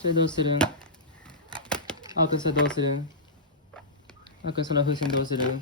それどうするん？あーくんそれどうするん？あーくんその風船どうする？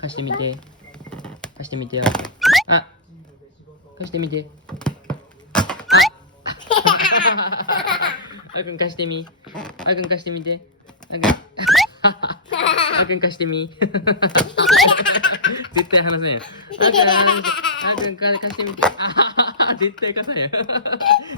貸してみて。貸してみてよ。あ、貸してみて。あーくん貸してみ。あーくん貸してみて。あーくん貸してみ。絶対離せんやん。あーくん貸してみて。絶対貸さんやん。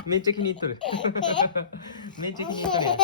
めっちゃ気に入っとる。めっちゃ気に入っとるやん。あ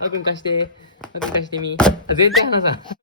ーくん貸して。あーくん貸してみ。絶対離さん。